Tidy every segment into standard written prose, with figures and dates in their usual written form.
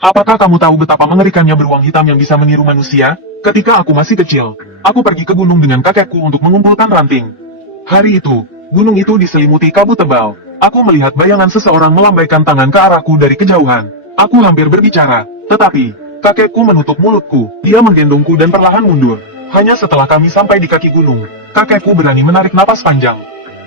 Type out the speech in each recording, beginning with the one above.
Apakah kamu tahu betapa mengerikannya beruang hitam yang bisa meniru manusia? Ketika aku masih kecil, aku pergi ke gunung dengan kakekku untuk mengumpulkan ranting. Hari itu, gunung itu diselimuti kabut tebal. Aku melihat bayangan seseorang melambaikan tangan ke arahku dari kejauhan. Aku hampir berbicara, tetapi kakekku menutup mulutku. Dia menggendongku dan perlahan mundur. Hanya setelah kami sampai di kaki gunung, kakekku berani menarik napas panjang.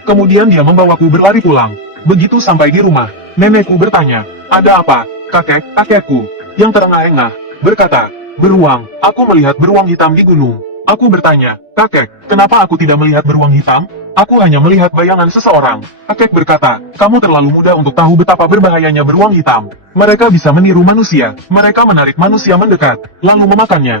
Kemudian dia membawaku berlari pulang. Begitu sampai di rumah, nenekku bertanya, "Ada apa, kakek?" Kakekku, yang terengah-engah, berkata, "Beruang, aku melihat beruang hitam di gunung." Aku bertanya, "Kakek, kenapa aku tidak melihat beruang hitam? Aku hanya melihat bayangan seseorang." Kakek berkata, "Kamu terlalu muda untuk tahu betapa berbahayanya beruang hitam. Mereka bisa meniru manusia. Mereka menarik manusia mendekat, lalu memakannya."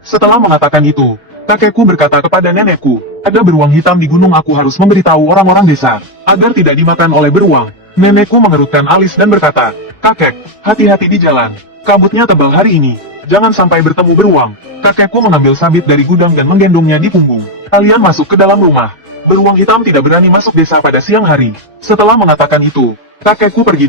Setelah mengatakan itu, kakekku berkata kepada nenekku, "Ada beruang hitam di gunung, aku harus memberitahu orang-orang desa, agar tidak dimakan oleh beruang." Nenekku mengerutkan alis dan berkata, "Kakek, hati-hati di jalan. Kabutnya tebal hari ini. Jangan sampai bertemu beruang." Kakekku mengambil sabit dari gudang dan menggendongnya di punggung. Kalian masuk ke dalam rumah. Beruang hitam tidak berani masuk desa pada siang hari. Setelah mengatakan itu, kakekku pergi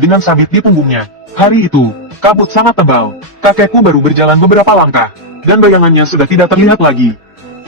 dengan sabit di punggungnya. Hari itu, kabut sangat tebal. Kakekku baru berjalan beberapa langkah, dan bayangannya sudah tidak terlihat lagi.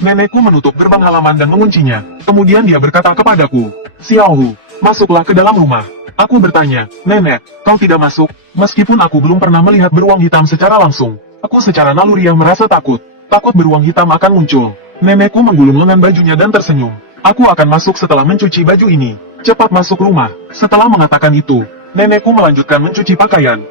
Nenekku menutup gerbang halaman dan menguncinya. Kemudian dia berkata kepadaku, "Xiaohu, masuklah ke dalam rumah." Aku bertanya, "Nenek, kau tidak masuk?" Meskipun aku belum pernah melihat beruang hitam secara langsung, aku secara naluriah merasa takut. Takut beruang hitam akan muncul. Nenekku menggulung lengan bajunya dan tersenyum. "Aku akan masuk setelah mencuci baju ini. Cepat masuk rumah." Setelah mengatakan itu, nenekku melanjutkan mencuci pakaian.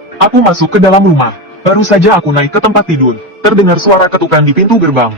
Aku masuk ke dalam rumah. Baru saja aku naik ke tempat tidur, terdengar suara ketukan di pintu gerbang.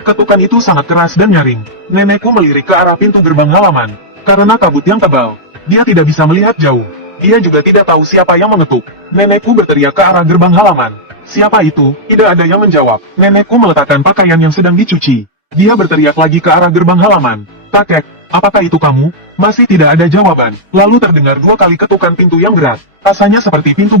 Ketukan itu sangat keras dan nyaring. Nenekku melirik ke arah pintu gerbang halaman. Karena kabut yang tebal, dia tidak bisa melihat jauh. Dia juga tidak tahu siapa yang mengetuk. Nenekku berteriak ke arah gerbang halaman. "Siapa itu?" Tidak ada yang menjawab. Nenekku meletakkan pakaian yang sedang dicuci. Dia berteriak lagi ke arah gerbang halaman. "Kakek, apakah itu kamu?" Masih tidak ada jawaban. Lalu terdengar 2 kali ketukan pintu yang berat. Rasanya seperti pintu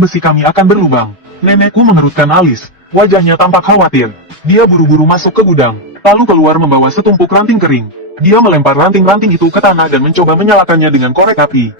besi kami akan berlubang. Nenekku mengerutkan alis. Wajahnya tampak khawatir. Dia buru-buru masuk ke gudang, lalu keluar membawa setumpuk ranting kering. Dia melempar ranting-ranting itu ke tanah dan mencoba menyalakannya dengan korek api.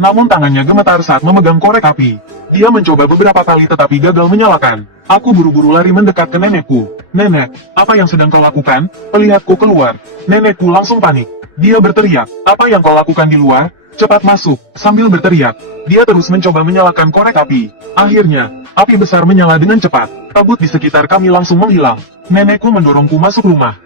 Namun tangannya gemetar saat memegang korek api. Dia mencoba beberapa kali tetapi gagal menyalakan. Aku buru-buru lari mendekat ke nenekku. "Nenek, apa yang sedang kau lakukan?" Pelihatku keluar. Nenekku langsung panik. Dia berteriak, "Apa yang kau lakukan di luar? Cepat masuk!" Sambil berteriak, dia terus mencoba menyalakan korek api. Akhirnya, api besar menyala dengan cepat. Kabut di sekitar kami langsung menghilang. Nenekku mendorongku masuk rumah.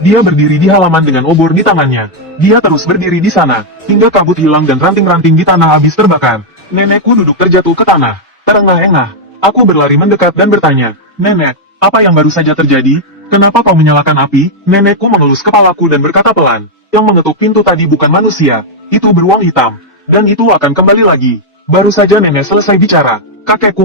Dia berdiri di halaman dengan obor di tangannya. Dia terus berdiri di sana, hingga kabut hilang dan ranting-ranting di tanah habis terbakar. Nenekku duduk terjatuh ke tanah, terengah-engah. Aku berlari mendekat dan bertanya, "Nenek, apa yang baru saja terjadi? Kenapa kau menyalakan api?" Nenekku mengelus kepalaku dan berkata pelan, "Yang mengetuk pintu tadi bukan manusia, itu beruang hitam. Dan itu akan kembali lagi." Baru saja nenek selesai bicara, kakekku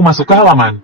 masuk ke halaman.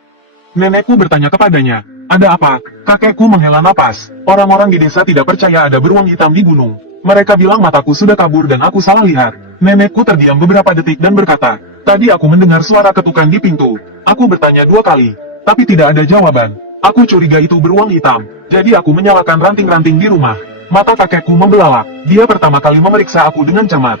Nenekku bertanya kepadanya, "Ada apa?" Kakekku menghela napas. "Orang-orang di desa tidak percaya ada beruang hitam di gunung. Mereka bilang mataku sudah kabur dan aku salah lihat." Nenekku terdiam beberapa detik dan berkata, "Tadi aku mendengar suara ketukan di pintu. Aku bertanya 2 kali, tapi tidak ada jawaban. Aku curiga itu beruang hitam, jadi aku menyalakan ranting-ranting di rumah." Mata kakekku membelalak. Dia pertama kali memeriksa aku dengan cermat,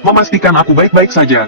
memastikan aku baik-baik saja.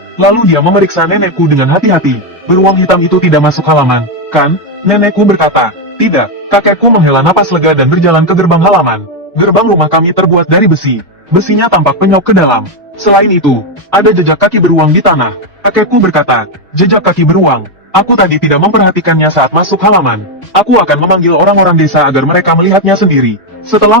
Lalu dia memeriksa nenekku dengan hati-hati. "Beruang hitam itu tidak masuk halaman, kan?" Nenekku berkata, "Tidak." Kakekku menghela napas lega dan berjalan ke gerbang halaman. Gerbang rumah kami terbuat dari besi. Besinya tampak penyok ke dalam. Selain itu, ada jejak kaki beruang di tanah. Kakekku berkata, "Jejak kaki beruang. Aku tadi tidak memperhatikannya saat masuk halaman. Aku akan memanggil orang-orang desa agar mereka melihatnya sendiri." Setelah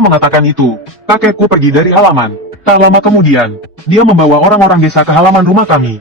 mengatakan itu, kakekku pergi dari halaman. Tak lama kemudian, dia membawa orang-orang desa ke halaman rumah kami.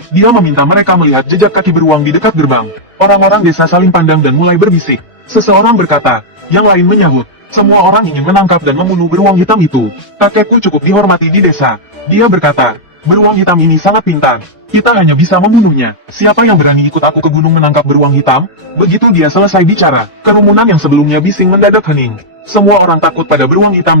Dia meminta mereka melihat jejak kaki beruang di dekat gerbang. Orang-orang desa saling pandang dan mulai berbisik. Seseorang berkata, yang lain menyahut, "Semua orang ingin menangkap dan membunuh beruang hitam itu." Kakekku cukup dihormati di desa. Dia berkata, "Beruang hitam ini sangat pintar. Kita hanya bisa membunuhnya. Siapa yang berani ikut aku ke gunung menangkap beruang hitam?" Begitu dia selesai bicara, kerumunan yang sebelumnya bising mendadak hening. Semua orang takut pada beruang hitam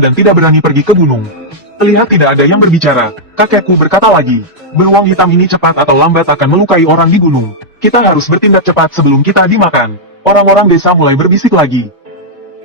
dan tidak berani pergi ke gunung. Terlihat tidak ada yang berbicara. Kakekku berkata lagi, "Beruang hitam ini cepat atau lambat akan melukai orang di gunung. Kita harus bertindak cepat sebelum kita dimakan." Orang-orang desa mulai berbisik lagi.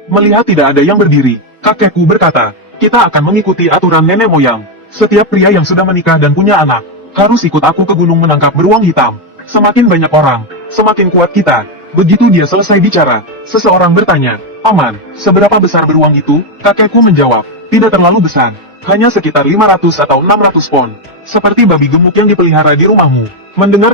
Melihat tidak ada yang berdiri, kakekku berkata, "Kita akan mengikuti aturan nenek moyang. Setiap pria yang sudah menikah dan punya anak, harus ikut aku ke gunung menangkap beruang hitam. Semakin banyak orang, semakin kuat kita. Begitu dia selesai bicara, seseorang bertanya, "Paman, seberapa besar beruang itu?" Kakekku menjawab, "Tidak terlalu besar. Hanya sekitar 500 atau 600 pon. Seperti babi gemuk yang dipelihara di rumahmu." Mendengar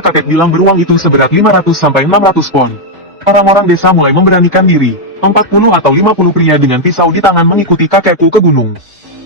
kakek bilang beruang itu seberat 500 sampai 600 pon. Orang-orang desa mulai memberanikan diri. 40 atau 50 pria dengan pisau di tangan mengikuti kakekku ke gunung.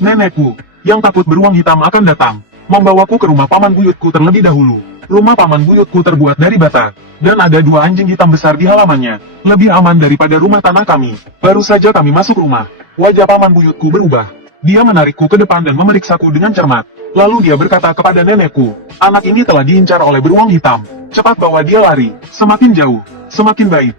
Nenekku, yang takut beruang hitam akan datang, membawaku ke rumah paman buyutku terlebih dahulu. Rumah paman buyutku terbuat dari bata, dan ada 2 anjing hitam besar di halamannya. Lebih aman daripada rumah tanah kami. Baru saja kami masuk rumah, wajah paman buyutku berubah. Dia menarikku ke depan dan memeriksaku dengan cermat. Lalu dia berkata kepada nenekku, "Anak ini telah diincar oleh beruang hitam. Cepat bawa dia lari. Semakin jauh, semakin baik."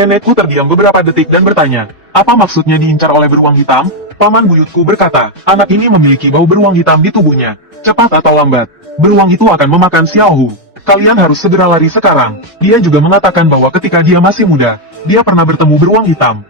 Nenekku terdiam beberapa detik dan bertanya, "Apa maksudnya diincar oleh beruang hitam?" Paman buyutku berkata, "Anak ini memiliki bau beruang hitam di tubuhnya. Cepat atau lambat, beruang itu akan memakan Xiaohu. Kalian harus segera lari sekarang." Dia juga mengatakan bahwa ketika dia masih muda, dia pernah bertemu beruang hitam.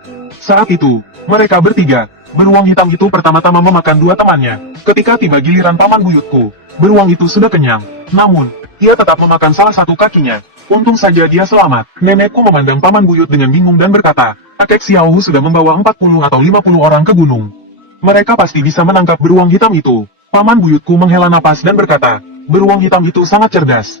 Saat itu, mereka bertiga, beruang hitam itu pertama-tama memakan 2 temannya. Ketika tiba giliran paman buyutku, beruang itu sudah kenyang. Namun, dia tetap memakan salah satu kakinya. Untung saja dia selamat. Nenekku memandang paman buyut dengan bingung dan berkata, "Kakek Xiaohu sudah membawa 40 atau 50 orang ke gunung. Mereka pasti bisa menangkap beruang hitam itu." Paman buyutku menghela napas dan berkata, "Beruang hitam itu sangat cerdas.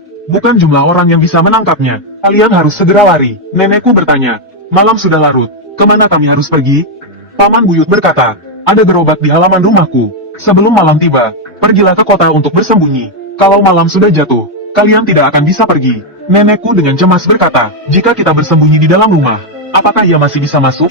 Bukan jumlah orang yang bisa menangkapnya. Kalian harus segera lari." Nenekku bertanya, "Malam sudah larut. Kemana kami harus pergi?" Paman buyut berkata, "Ada gerobak di halaman rumahku. Sebelum malam tiba, pergilah ke kota untuk bersembunyi. Kalau malam sudah jatuh, kalian tidak akan bisa pergi." Nenekku dengan cemas berkata, "Jika kita bersembunyi di dalam rumah, apakah ia masih bisa masuk?"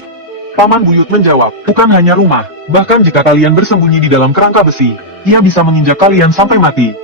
Paman buyut menjawab, "Bukan hanya rumah, bahkan jika kalian bersembunyi di dalam kerangka besi, ia bisa menginjak kalian sampai mati.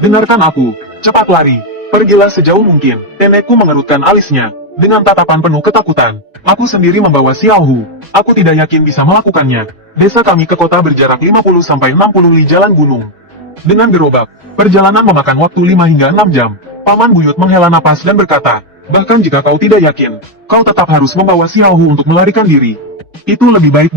Dengarkan aku, cepat lari, pergilah sejauh mungkin." Nenekku mengerutkan alisnya, dengan tatapan penuh ketakutan. "Aku sendiri membawa Xiaohu. Aku tidak yakin bisa melakukannya. Desa kami ke kota berjarak 50-60 li jalan gunung. Dengan gerobak, perjalanan memakan waktu 5 hingga 6 jam. Paman buyut menghela napas dan berkata, "Bahkan jika kau tidak yakin, kau tetap harus membawa Xiaohu untuk melarikan diri. Itu lebih baik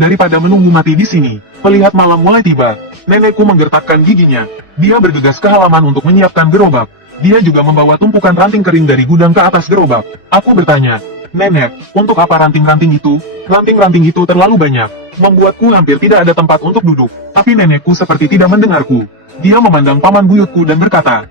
daripada menunggu mati di sini." Melihat malam mulai tiba, nenekku menggertakkan giginya. Dia bergegas ke halaman untuk menyiapkan gerobak. Dia juga membawa tumpukan ranting kering dari gudang ke atas gerobak. Aku bertanya, "Nenek, untuk apa ranting-ranting itu?" Ranting-ranting itu terlalu banyak, membuatku hampir tidak ada tempat untuk duduk. Tapi nenekku seperti tidak mendengarku. Dia memandang paman buyutku dan berkata,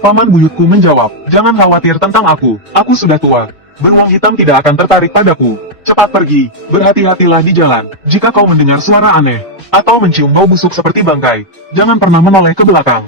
Paman buyutku menjawab, "Jangan khawatir tentang aku sudah tua. Beruang hitam tidak akan tertarik padaku. Cepat pergi, berhati-hatilah di jalan. Jika kau mendengar suara aneh, atau mencium bau busuk seperti bangkai, jangan pernah menoleh ke belakang."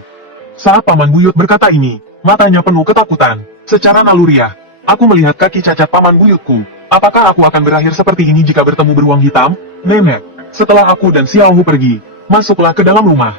Saat paman buyut berkata ini, matanya penuh ketakutan. Secara naluriah, aku melihat kaki cacat paman buyutku. Apakah aku akan berakhir seperti ini jika bertemu beruang hitam? "Nenek, setelah aku dan Xiaohu pergi, masuklah ke dalam rumah."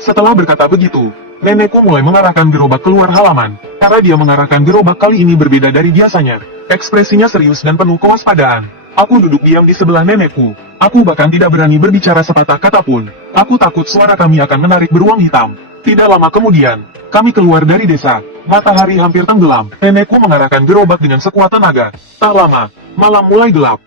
Setelah berkata begitu, nenekku mulai mengarahkan gerobak keluar halaman. Cara dia mengarahkan gerobak kali ini berbeda dari biasanya. Ekspresinya serius dan penuh kewaspadaan. Aku duduk diam di sebelah nenekku. Aku bahkan tidak berani berbicara sepatah kata pun. Aku takut suara kami akan menarik beruang hitam. Tidak lama kemudian, kami keluar dari desa. Matahari hampir tenggelam. Nenekku mengarahkan gerobak dengan sekuat tenaga. Tak lama, malam mulai gelap.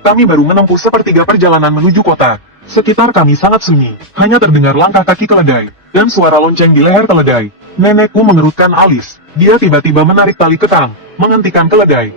Kami baru menempuh sepertiga perjalanan menuju kota. Sekitar kami sangat sunyi. Hanya terdengar langkah kaki keledai, dan suara lonceng di leher keledai. Nenekku mengerutkan alis. Dia tiba-tiba menarik tali ketang, menghentikan keledai.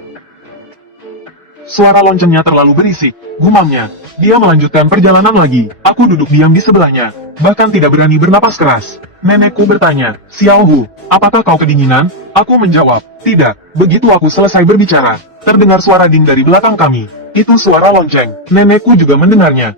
Suara loncengnya terlalu berisik, gumamnya. Dia melanjutkan perjalanan lagi. Aku duduk diam di sebelahnya, bahkan tidak berani bernapas keras. Nenekku bertanya, "Xiaohu, apakah kau kedinginan?" Aku menjawab, "Tidak." Begitu aku selesai berbicara, terdengar suara ding dari belakang kami. Itu suara lonceng. Nenekku juga mendengarnya.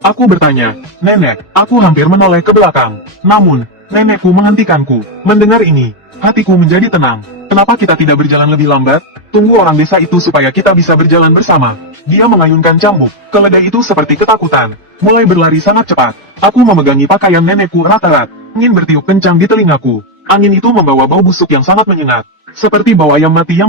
Aku bertanya, "Nenek, aku hampir menoleh ke belakang." Namun, nenekku menghentikanku. Mendengar ini, hatiku menjadi tenang. Kenapa kita tidak berjalan lebih lambat? Tunggu orang desa itu supaya kita bisa berjalan bersama. Dia mengayunkan cambuk. Keledai itu seperti ketakutan, mulai berlari sangat cepat. Aku memegangi pakaian nenekku erat-erat. Angin bertiup kencang di telingaku. Angin itu membawa bau busuk yang sangat menyengat, seperti bau ayam mati yang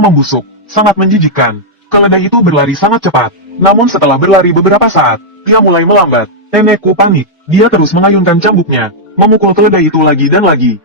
membusuk. Sangat menjijikkan. Keledai itu berlari sangat cepat. Namun setelah berlari beberapa saat, dia mulai melambat. Nenekku panik. Dia terus mengayunkan cambuknya, memukul keledai itu lagi dan lagi.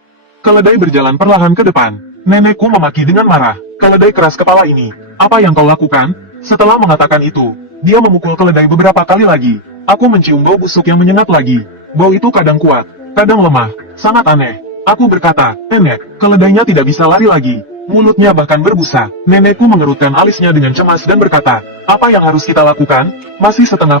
Keledai berjalan perlahan ke depan. Nenekku memaki dengan marah. "Keledai keras kepala ini, apa yang kau lakukan?" Setelah mengatakan itu, dia memukul keledai beberapa kali lagi. Aku mencium bau busuk yang menyengat lagi. Bau itu kadang kuat, kadang lemah, sangat aneh. Aku berkata, "Nenek, keledainya tidak bisa lari lagi." mulutnya bahkan berbusa. Nenekku mengerutkan alisnya dengan cemas dan berkata, apa yang harus kita lakukan? Masih setengah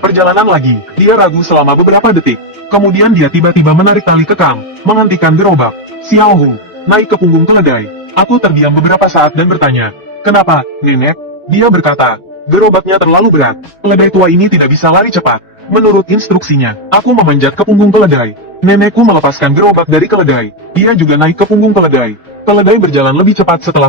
perjalanan lagi. Dia ragu selama beberapa detik. Kemudian dia tiba-tiba menarik tali kekang, menghentikan gerobak. Xiao Hu naik ke punggung keledai. Aku terdiam beberapa saat dan bertanya, kenapa, nenek? Dia berkata, gerobaknya terlalu berat. Keledai tua ini tidak bisa lari cepat. Menurut instruksinya, aku memanjat ke punggung keledai. Nenekku melepaskan gerobak dari keledai. Dia juga naik ke punggung keledai. Keledai berjalan lebih cepat setelah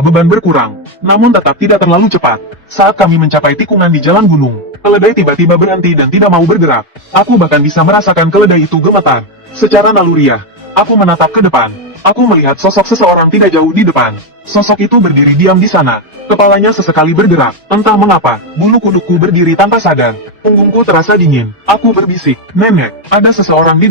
beban berkurang, namun tetap tidak terlalu cepat. Saat kami mencapai tikungan di jalan gunung, keledai tiba-tiba berhenti dan tidak mau bergerak. Aku bahkan bisa merasakan keledai itu gemetar. Secara naluriah, aku menatap ke depan. Aku melihat sosok seseorang tidak jauh di depan. Sosok itu berdiri diam di sana. Kepalanya sesekali bergerak. Entah mengapa, bulu kudukku berdiri tanpa sadar. Punggungku terasa dingin. Aku berbisik, nenek, ada seseorang di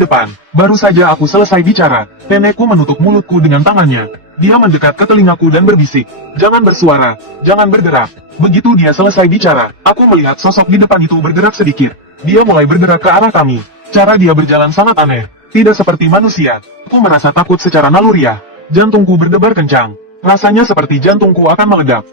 depan. Baru saja aku selesai bicara, nenekku menutup mulutku dengan tangannya. Dia mendekat ke telingaku dan berbisik, jangan bersuara, jangan bergerak. Begitu dia selesai bicara, aku melihat sosok di depan itu bergerak sedikit. Dia mulai bergerak ke arah kami. Cara dia berjalan sangat aneh. Tidak seperti manusia. Aku merasa takut secara naluriah. Jantungku berdebar kencang. Rasanya seperti jantungku akan meledak.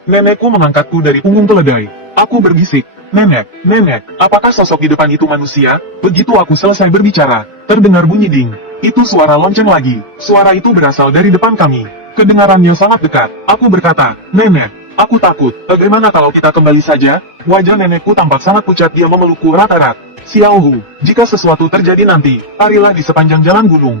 Nenekku mengangkatku dari punggung keledai. Aku berbisik, nenek, apakah sosok di depan itu manusia? Begitu aku selesai berbicara, terdengar bunyi ding. Itu suara lonceng lagi. Suara itu berasal dari depan kami. Kedengarannya sangat dekat. Aku berkata, nenek, aku takut. Bagaimana kalau kita kembali saja? Wajah nenekku tampak sangat pucat. Dia memelukku erat-erat. Xiao Hu, jika sesuatu terjadi nanti, larilah di sepanjang jalan gunung.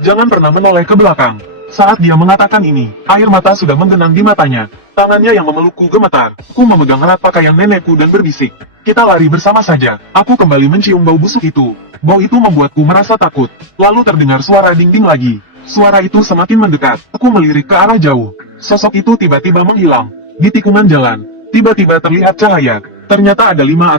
Jangan pernah menoleh ke belakang. Saat dia mengatakan ini, air mata sudah menggenang di matanya. Tangannya yang memelukku gemetar. Aku memegang erat pakaian nenekku dan berbisik, kita lari bersama saja. Aku kembali mencium bau busuk itu. Bau itu membuatku merasa takut. Lalu terdengar suara ding-ding lagi. Suara itu semakin mendekat. Aku melirik ke arah jauh. Sosok itu tiba-tiba menghilang. Di tikungan jalan, tiba-tiba terlihat cahaya. Ternyata ada 5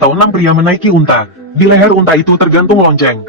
atau 6 pria menaiki unta. Di leher unta itu tergantung lonceng.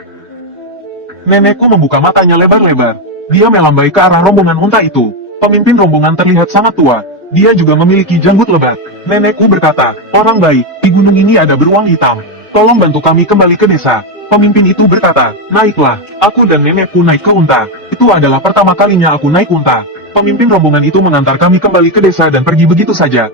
Nenekku membuka matanya lebar-lebar. Dia melambai ke arah rombongan unta itu. Pemimpin rombongan terlihat sangat tua. Dia juga memiliki janggut lebat. Nenekku berkata, orang baik, di gunung ini ada beruang hitam. Tolong bantu kami kembali ke desa. Pemimpin itu berkata, naiklah. Aku dan nenekku naik ke unta. Itu adalah pertama kalinya aku naik unta. Pemimpin rombongan itu mengantar kami kembali ke desa dan pergi begitu saja.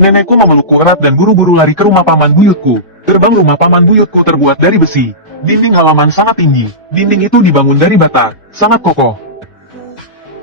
Nenekku memelukku erat dan buru-buru lari ke rumah paman buyutku. Gerbang rumah paman buyutku terbuat dari besi. Dinding halaman sangat tinggi. Dinding itu dibangun dari bata, sangat kokoh.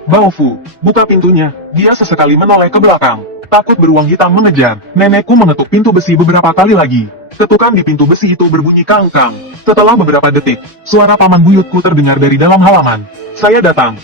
Baofu, buka pintunya. Dia sesekali menoleh ke belakang. Takut beruang hitam mengejar. Nenekku mengetuk pintu besi beberapa kali lagi. Ketukan di pintu besi itu berbunyi kang-kang. Setelah beberapa detik, suara paman buyutku terdengar dari dalam halaman. Saya datang.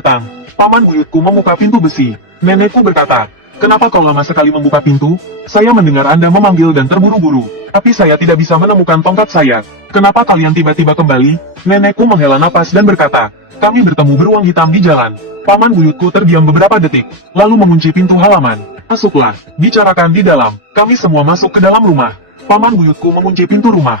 Paman buyutku membuka pintu besi. Nenekku berkata, kenapa kau lama sekali membuka pintu? Saya mendengar Anda memanggil dan terburu-buru. Tapi saya tidak bisa menemukan tongkat saya. Kenapa kalian tiba-tiba kembali? Nenekku menghela napas dan berkata, kami bertemu beruang hitam di jalan. Paman buyutku terdiam beberapa detik, lalu mengunci pintu halaman. Masuklah, bicarakan di dalam. Kami semua masuk ke dalam rumah. Paman buyutku mengunci pintu rumah.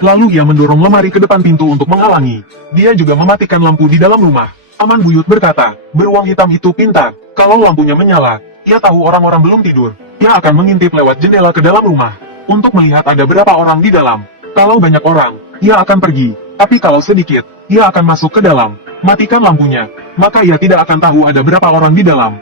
Lalu ia mendorong lemari ke depan pintu untuk menghalangi. Dia juga mematikan lampu di dalam rumah. Paman buyut berkata, beruang hitam itu pintar. Kalau lampunya menyala, ia tahu orang-orang belum tidur. Ia akan mengintip lewat jendela ke dalam rumah untuk melihat ada berapa orang di dalam. Kalau banyak orang, ia akan pergi. Tapi kalau sedikit, ia akan masuk ke dalam. Matikan lampunya, maka ia tidak akan tahu ada berapa orang di dalam.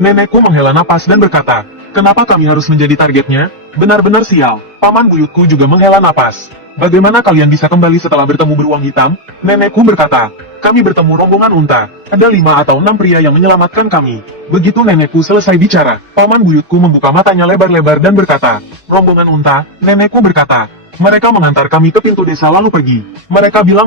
Nenekku menghela napas dan berkata, kenapa kami harus menjadi targetnya? Benar-benar sial. Paman buyutku juga menghela napas. Bagaimana kalian bisa kembali setelah bertemu beruang hitam? Nenekku berkata, kami bertemu rombongan unta. Ada 5 atau 6 pria yang menyelamatkan kami. Begitu nenekku selesai bicara, paman buyutku membuka matanya lebar-lebar dan berkata, rombongan unta? Nenekku berkata, mereka mengantar kami ke pintu desa lalu pergi. Mereka bilang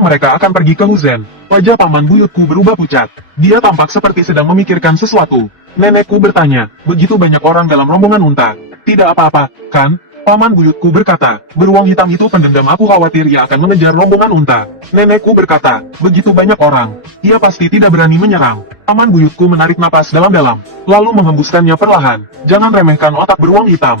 mereka akan pergi ke Huzen. Wajah paman buyutku berubah pucat. Dia tampak seperti sedang memikirkan sesuatu. Nenekku bertanya, begitu banyak orang dalam rombongan unta. Tidak apa-apa, kan? Paman buyutku berkata, beruang hitam itu pendendam, aku khawatir ia akan mengejar rombongan unta. Nenekku berkata, begitu banyak orang, ia pasti tidak berani menyerang. Paman buyutku menarik napas dalam-dalam, lalu menghembuskannya perlahan. Jangan remehkan otak beruang hitam.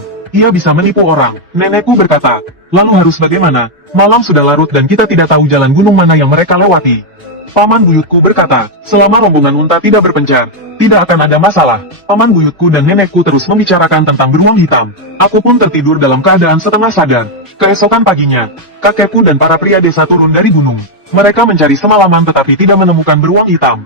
Ia bisa menipu orang. Nenekku berkata, lalu harus bagaimana? Malam sudah larut dan kita tidak tahu jalan gunung mana yang mereka lewati. Paman buyutku berkata, selama rombongan unta tidak berpencar, tidak akan ada masalah. Paman buyutku dan nenekku terus membicarakan tentang beruang hitam. Aku pun tertidur dalam keadaan setengah sadar. Keesokan paginya, kakekku dan para pria desa turun dari gunung. Mereka mencari semalaman tetapi tidak menemukan beruang hitam.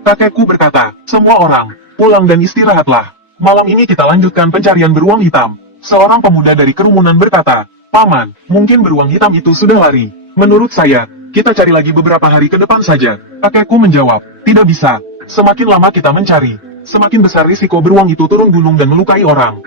Kakekku berkata, semua orang, pulang dan istirahatlah. Malam ini kita lanjutkan pencarian beruang hitam. Seorang pemuda dari kerumunan berkata, Paman, mungkin beruang hitam itu sudah lari. Menurut saya, kita cari lagi beberapa hari ke depan saja. Kakekku menjawab, tidak bisa. Semakin lama kita mencari, semakin besar risiko beruang itu turun gunung dan melukai orang.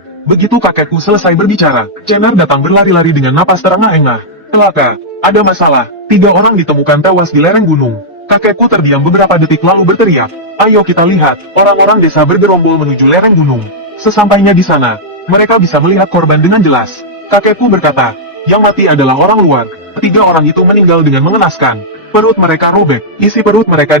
Begitu kakekku selesai berbicara, Cener datang berlari-lari dengan napas terengah-engah. Celaka, ada masalah. 3 orang ditemukan tewas di lereng gunung. Kakekku terdiam beberapa detik lalu berteriak, ayo kita lihat. Orang-orang desa bergerombol menuju lereng gunung. Sesampainya di sana, mereka bisa melihat korban dengan jelas. Kakekku berkata, yang mati adalah orang luar. 3 orang itu meninggal dengan mengenaskan. Perut mereka robek, isi perut mereka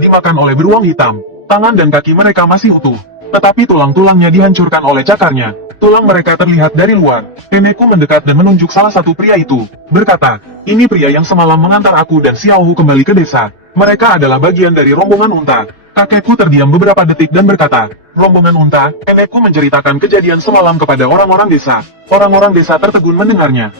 dimakan oleh beruang hitam. Tangan dan kaki mereka masih utuh, tetapi tulang-tulangnya dihancurkan oleh cakarnya. Tulang mereka terlihat dari luar. Nenekku mendekat dan menunjuk salah satu pria itu, berkata, ini pria yang semalam mengantar aku dan Xiaohu kembali ke desa. Mereka adalah bagian dari rombongan unta. Kakekku terdiam beberapa detik dan berkata, rombongan unta. Nenekku menceritakan kejadian semalam kepada orang-orang desa. Orang-orang desa tertegun mendengarnya.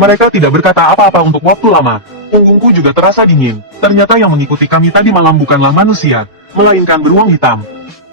Mereka tidak berkata apa-apa untuk waktu lama. Punggungku juga terasa dingin. Ternyata yang mengikuti kami tadi malam bukanlah manusia, melainkan beruang hitam.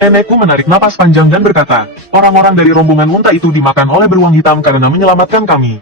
Nenekku menarik napas panjang dan berkata, orang-orang dari rombongan unta itu dimakan oleh beruang hitam karena menyelamatkan kami.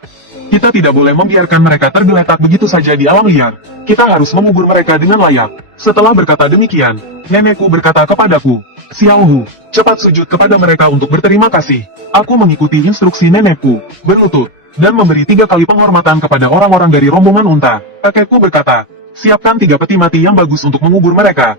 Kita tidak boleh membiarkan mereka tergeletak begitu saja di alam liar. Kita harus mengubur mereka dengan layak. Setelah berkata demikian, nenekku berkata kepadaku, Xiaohu, cepat sujud kepada mereka untuk berterima kasih. Aku mengikuti instruksi nenekku, berlutut, dan memberi 3 kali penghormatan kepada orang-orang dari rombongan unta. Kakekku berkata, siapkan 3 peti mati yang bagus untuk mengubur mereka.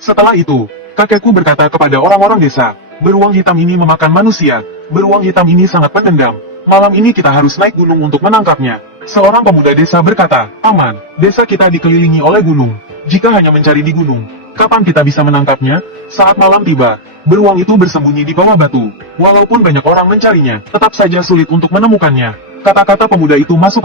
Setelah itu, kakekku berkata kepada orang-orang desa, beruang hitam ini memakan manusia. Beruang hitam ini sangat pendendam. Malam ini kita harus naik gunung untuk menangkapnya. Seorang pemuda desa berkata, Paman, desa kita dikelilingi oleh gunung. Jika hanya mencari di gunung, kapan kita bisa menangkapnya? Saat malam tiba, beruang itu bersembunyi di bawah batu. Walaupun banyak orang mencarinya, tetap saja sulit untuk menemukannya. Kata-kata pemuda itu masuk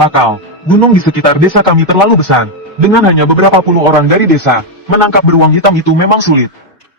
akal. Gunung di sekitar desa kami terlalu besar. Dengan hanya beberapa puluh orang dari desa, menangkap beruang hitam itu memang sulit.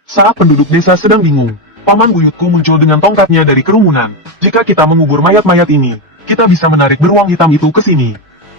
Saat penduduk desa sedang bingung, paman buyutku muncul dengan tongkatnya dari kerumunan. Jika kita mengubur mayat-mayat ini, kita bisa menarik beruang hitam itu ke sini.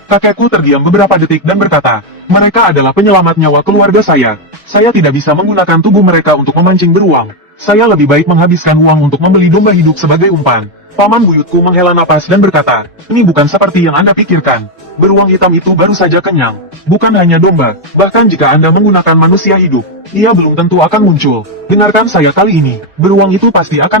Kakekku terdiam beberapa detik dan berkata, mereka adalah penyelamat nyawa keluarga saya. Saya tidak bisa menggunakan tubuh mereka untuk memancing beruang. Saya lebih baik menghabiskan uang untuk membeli domba hidup sebagai umpan. Paman buyutku menghela napas dan berkata, ini bukan seperti yang Anda pikirkan. Beruang hitam itu baru saja kenyang. Bukan hanya domba, bahkan jika Anda menggunakan manusia hidup, ia belum tentu akan muncul. Dengarkan saya kali ini, beruang itu pasti akan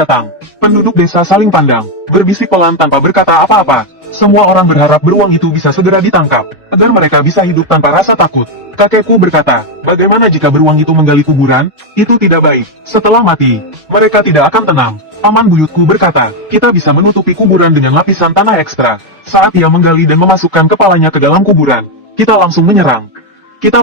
datang. Penduduk desa saling pandang, berbisik pelan tanpa berkata apa-apa. Semua orang berharap beruang itu bisa segera ditangkap, agar mereka bisa hidup tanpa rasa takut. Kakekku berkata, bagaimana jika beruang itu menggali kuburan? Itu tidak baik. Setelah mati, mereka tidak akan tenang. Paman buyutku berkata, kita bisa menutupi kuburan dengan lapisan tanah ekstra. Saat ia menggali dan memasukkan kepalanya ke dalam kuburan, kita langsung menyerang. Kita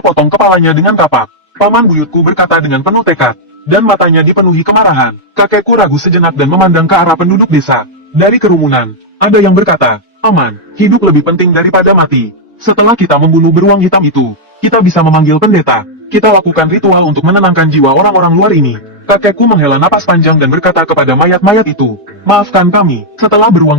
potong kepalanya dengan kapak. Paman buyutku berkata dengan penuh tekad, dan matanya dipenuhi kemarahan. Kakekku ragu sejenak dan memandang ke arah penduduk desa. Dari kerumunan, ada yang berkata, Paman, hidup lebih penting daripada mati. Setelah kita membunuh beruang hitam itu, kita bisa memanggil pendeta. Kita lakukan ritual untuk menenangkan jiwa orang-orang luar ini. Kakekku menghela napas panjang dan berkata kepada mayat-mayat itu, maafkan kami, setelah beruang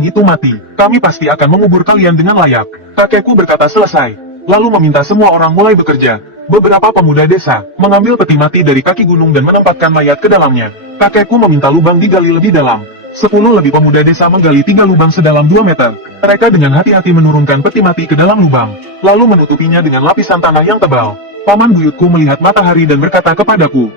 itu mati, kami pasti akan mengubur kalian dengan layak. Kakekku berkata selesai, lalu meminta semua orang mulai bekerja. Beberapa pemuda desa mengambil peti mati dari kaki gunung dan menempatkan mayat ke dalamnya. Kakekku meminta lubang digali lebih dalam. 10 lebih pemuda desa menggali 3 lubang sedalam 2 meter. Mereka dengan hati-hati menurunkan peti mati ke dalam lubang, lalu menutupinya dengan lapisan tanah yang tebal. Paman buyutku melihat matahari dan berkata kepadaku,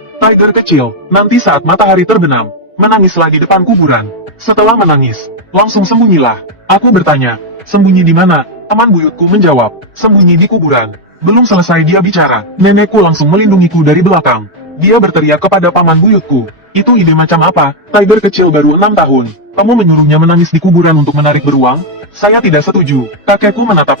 Tiger kecil, nanti saat matahari terbenam, menangislah di depan kuburan. Setelah menangis, langsung sembunyilah. Aku bertanya, sembunyi di mana? Paman buyutku menjawab, sembunyi di kuburan. Belum selesai dia bicara, nenekku langsung melindungiku dari belakang. Dia berteriak kepada paman buyutku, itu ide macam apa? Tiger kecil baru 6 tahun. Kamu menyuruhnya menangis di kuburan untuk menarik beruang? Saya tidak setuju. Kakekku menatap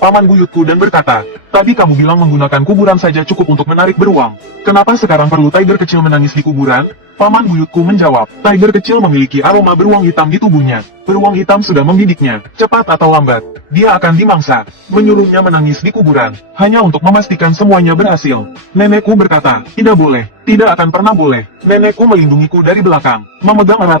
paman buyutku dan berkata, tadi kamu bilang menggunakan kuburan saja cukup untuk menarik beruang. Kenapa sekarang perlu tiger kecil menangis di kuburan? Paman buyutku menjawab, tiger kecil memiliki aroma beruang hitam di tubuhnya. Beruang hitam sudah membidiknya, cepat atau lambat, dia akan dimangsa. Menyuruhnya menangis di kuburan, hanya untuk memastikan semuanya berhasil. Nenekku berkata, tidak boleh, tidak akan pernah boleh. Nenekku melindungiku dari belakang, memegang erat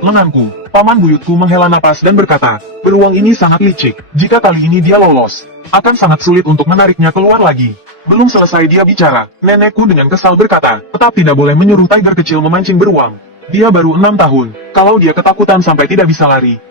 lenganku. Paman buyutku menghela napas dan berkata, beruang ini sangat licik, jika kali ini dia lolos, akan sangat sulit untuk menariknya keluar lagi. Belum selesai dia bicara, nenekku dengan kesal berkata, tetap tidak boleh menyuruh tiger kecil memancing beruang. Dia baru 6 tahun. Kalau dia ketakutan sampai tidak bisa lari,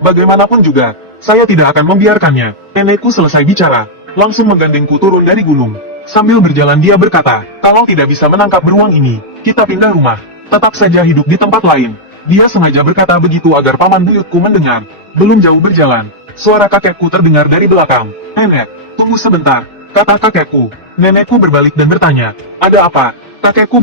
bagaimanapun juga, saya tidak akan membiarkannya. Nenekku selesai bicara, langsung menggandengku turun dari gunung. Sambil berjalan dia berkata, kalau tidak bisa menangkap beruang ini, kita pindah rumah. Tetap saja hidup di tempat lain. Dia sengaja berkata begitu agar paman buyutku mendengar. Belum jauh berjalan, suara kakekku terdengar dari belakang. Nenek, tunggu sebentar, kata kakekku. Nenekku berbalik dan bertanya, ada apa? Kakekku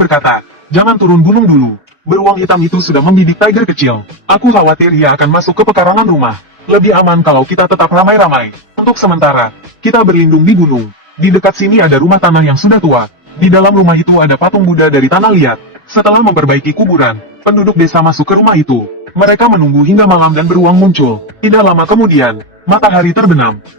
berkata, jangan turun gunung dulu. Beruang hitam itu sudah membidik tiger kecil. Aku khawatir dia akan masuk ke pekarangan rumah. Lebih aman kalau kita tetap ramai-ramai. Untuk sementara, kita berlindung di gunung. Di dekat sini ada rumah tanah yang sudah tua. Di dalam rumah itu ada patung Buddha dari tanah liat. Setelah memperbaiki kuburan, penduduk desa masuk ke rumah itu. Mereka menunggu hingga malam dan beruang muncul. Tidak lama kemudian, matahari terbenam.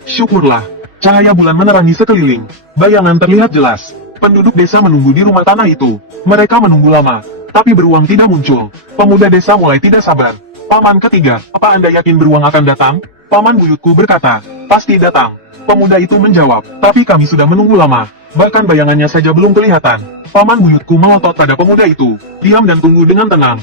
Syukurlah, cahaya bulan menerangi sekeliling. Bayangan terlihat jelas. Penduduk desa menunggu di rumah tanah itu. Mereka menunggu lama, tapi beruang tidak muncul. Pemuda desa mulai tidak sabar. Paman ketiga, apa Anda yakin beruang akan datang? Paman buyutku berkata, pasti datang. Pemuda itu menjawab, tapi kami sudah menunggu lama. Bahkan bayangannya saja belum kelihatan. Paman buyutku melotot pada pemuda itu. Diam dan tunggu dengan tenang.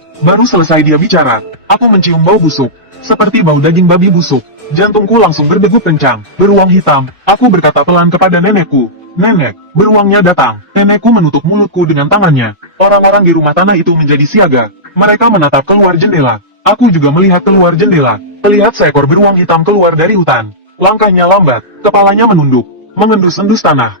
Baru selesai dia bicara, aku mencium bau busuk. Seperti bau daging babi busuk. Jantungku langsung berdegup kencang. Beruang hitam, aku berkata pelan kepada nenekku. Nenek, beruangnya datang. Nenekku menutup mulutku dengan tangannya. Orang-orang di rumah tanah itu menjadi siaga. Mereka menatap keluar jendela. Aku juga melihat keluar jendela. Terlihat seekor beruang hitam keluar dari hutan. Langkahnya lambat, kepalanya menunduk, mengendus-endus tanah.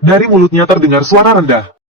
Dari mulutnya terdengar suara rendah.